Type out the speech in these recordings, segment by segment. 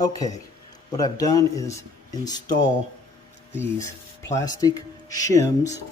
Okay, what I've done is install these plastic shims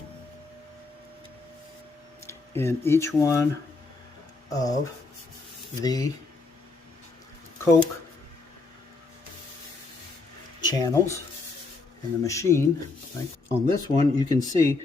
in each one of the Coke channels in the machine. Right? On this one, you can see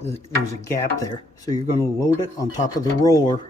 there's a gap there. So you're going to load it on top of the roller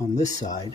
on this side,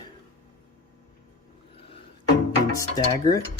and then stagger it.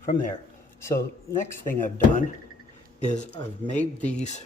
From there. So next thing I've done is I've made these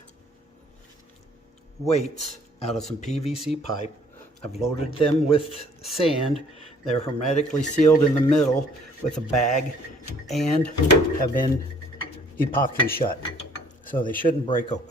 weights out of some PVC pipe. I've loaded them with sand. They're hermetically sealed in the middle with a bag and have been epoxy shut. So they shouldn't break open.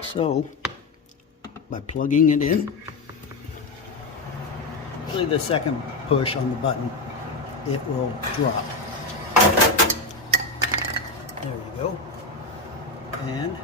So by plugging it in, usually the second push on the button, it will drop. There you go. And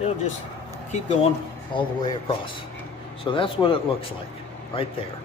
it'll just keep going all the way across. So that's what it looks like right there.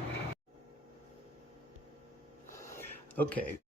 Okay.